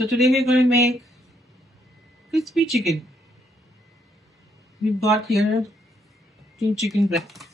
So today we're going to make crispy chicken. We've got here 2 chicken breasts,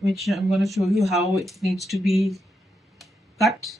which I'm going to show you how it needs to be cut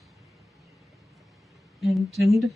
and trimmed.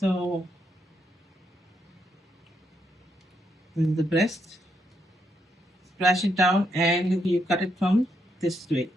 So this is the breast. Splash it down and you cut it from this way.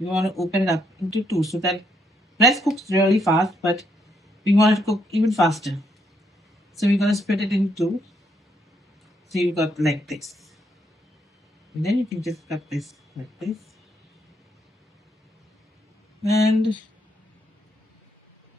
You want to open it up into 2 so that breast cooks really fast, but we want it to cook even faster. So we're going to split it in 2. So you've got like this. And then you can just cut this like this. And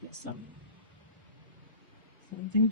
there's something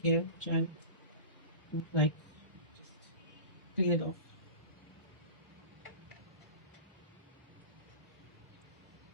here which I would like just clean it off.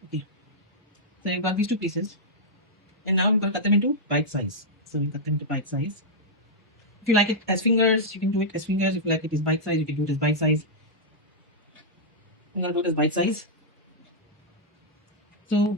Okay. So you've got these 2 pieces. And now we're going to cut them into bite size. So we cut them into bite size. If you like it as fingers, you can do it as fingers. If you like it as bite size, you can do it as bite size. I'm going to do it as bite size. So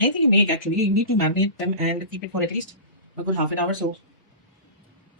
anything you make, actually, you need to marinate them and keep it for at least a good half an hour. So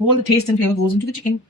all the taste and flavor goes into the chicken.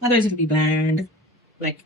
Otherwise, it will be bland. Like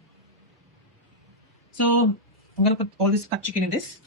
so, I'm going to put all this cut chicken in this.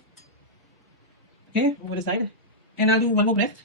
Okay, over the side. And I'll do one more breast.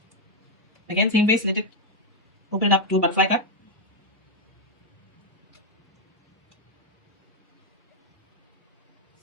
Again, same way, let it open it up to a butterfly cut.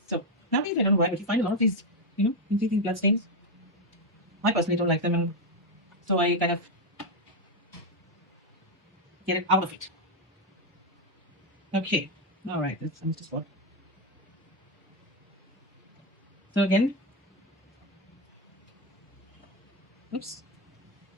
So nowadays, I don't know why, but you find a lot of these, you see these blood stains. I personally don't like them, and so I kind of get it out of it. Okay, all right, that's the spot. So again, oops.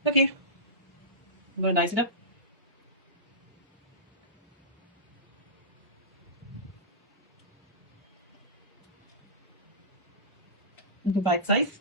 Okay, I'm going to dice it up. Into bite size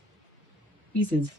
pieces.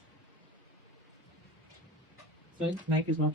So this knife is not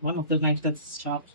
one of the knives that's sharp.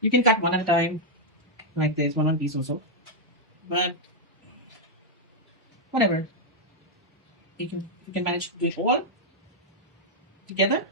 You can cut one at a time, like this, one piece or so. But whatever. You can manage to do it all together.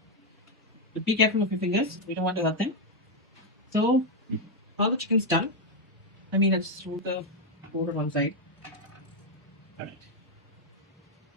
But be careful of your fingers. We don't want to hurt them. So all the chicken's done. I mean, let's remove the board on one side. Alright.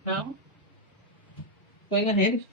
Now, going ahead.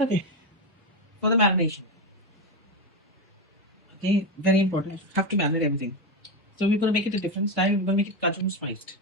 Okay. For the marination. Okay, very important. You have to marinate everything. So we're going to make it a different style. We're going to make it Cajun spiced.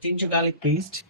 Ginger garlic paste.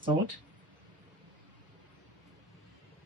Salt.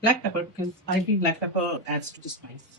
Black pepper, because I think black pepper adds to the spice.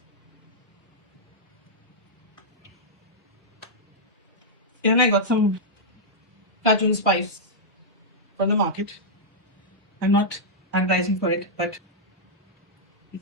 And I got some Cajun spice from the market. I'm not advertising for it, but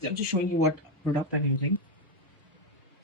I'm just showing you what product I'm using.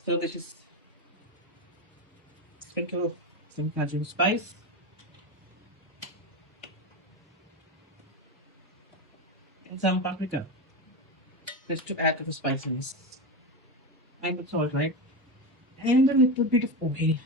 So this is sprinkle some Cajun spice. And some paprika. Just to add to the spiciness. And with salt, right? And a little bit of oil.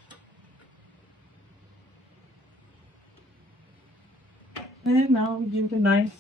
And now we give it a nice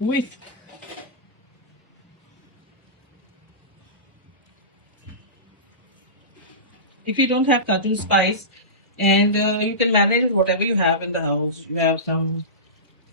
whisk. If you don't have Cajun spice, and you can marinate with whatever you have in the house. You have some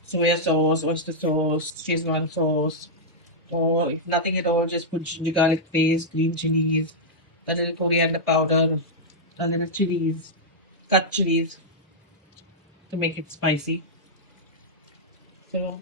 soya sauce, oyster sauce, SCHEZWAN sauce, or if nothing at all, just put ginger garlic paste, green chilies, a little coriander powder, a little chilies, cut chilies to make it spicy. So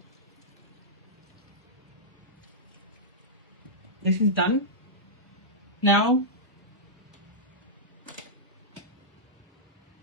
this is done. Now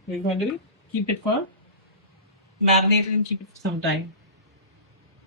we're going to keep it for marinated and keep it for some time,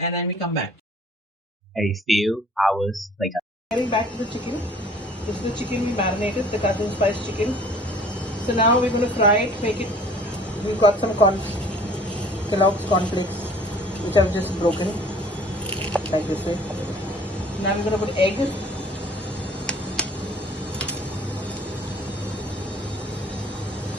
and then we come back. A few hours later. Getting back to the chicken. This is the chicken we marinated, the Cajun spice chicken. So now we're going to fry it, make it. We've got some Kellogg's cornflakes, which I've just broken. like this way. Now I'm gonna put egg.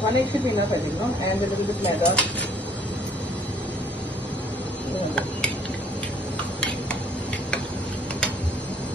One egg should be enough, I think, no? And a little bit maida.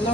No.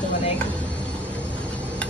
So one egg.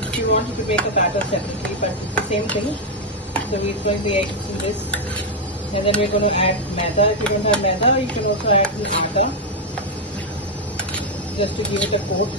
If you want, you could make a batter separately, but it's the same thing. So we're throwing the eggs in this. And then we're going to add maida. If you don't have maida, you can also add some atta. Just to give it a coat.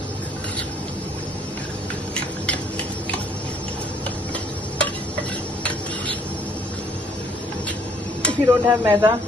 If you don't have maida,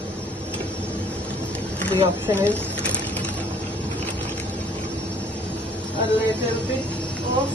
the option is a little bit of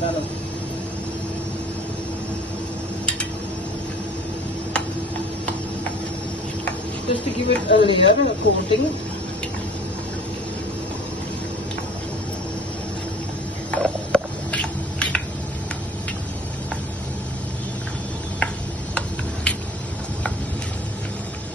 butter. Just to give it a layer, a coating.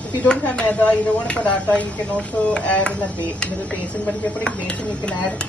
If you don't have maida, you don't want to put atta, you can also add in a little basin. But if you're putting basin, you can add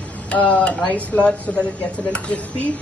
rice flour so that it gets a little crispy.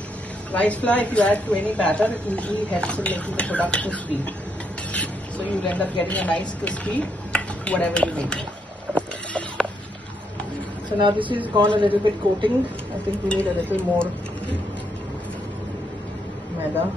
Rice flour, if you add to any batter, it usually helps in making the product crispy. So you'll end up getting a nice crispy whatever you make. So now this is gone a little bit coating. I think we need a little more maida.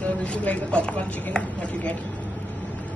So this is like the popcorn chicken that you get.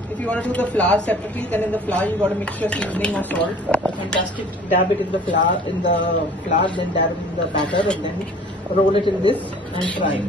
If you want to do the flour separately, then in the flour you got to mix your seasoning or salt and dust it, dab it in the flour, then dab it in the batter, and then roll it in this and fry.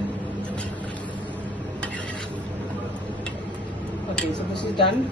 Okay, so this is done.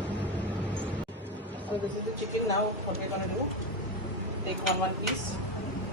So this is the chicken. Now what we're gonna do? Take one piece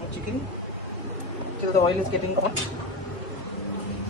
of chicken till the oil is getting hot.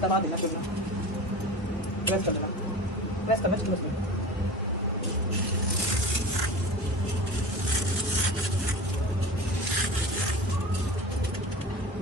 Daba dena chulna. Press kar dena. Press karna chicken usme.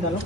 डालो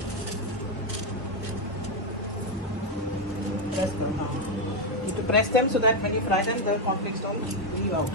press them now. You need to press them so that when you fry them the conflicts don't leave out.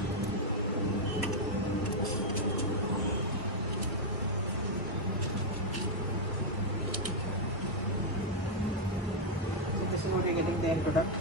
So this is what you're getting the end product,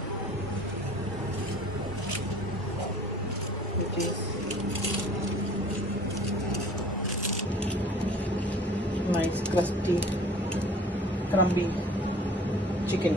which is nice crusty crumbly chicken.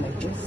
Like this.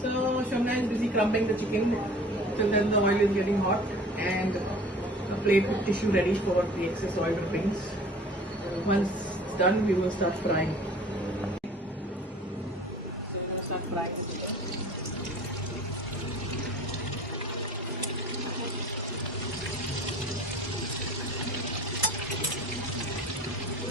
So Shamna is busy crumbling the chicken till then the oil is getting hot, and a plate with tissue ready for the excess oil drippings. Once it's done, we will start frying. Start frying the chicken.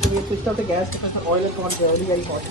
So we have switched off the gas because the oil has gone very hot.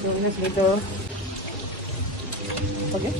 So minutes later, okay,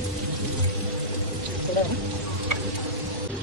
so then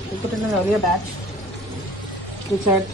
we put in an earlier batch which had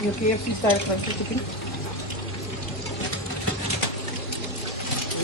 your KFC style crunchy chicken.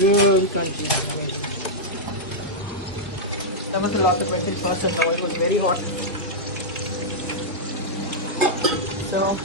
Really crunchy. That was a lot of questions first, and the oil was very hot. So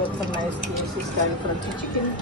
got some nice KFC style crunchy chicken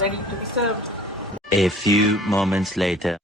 ready to be served. A few moments later.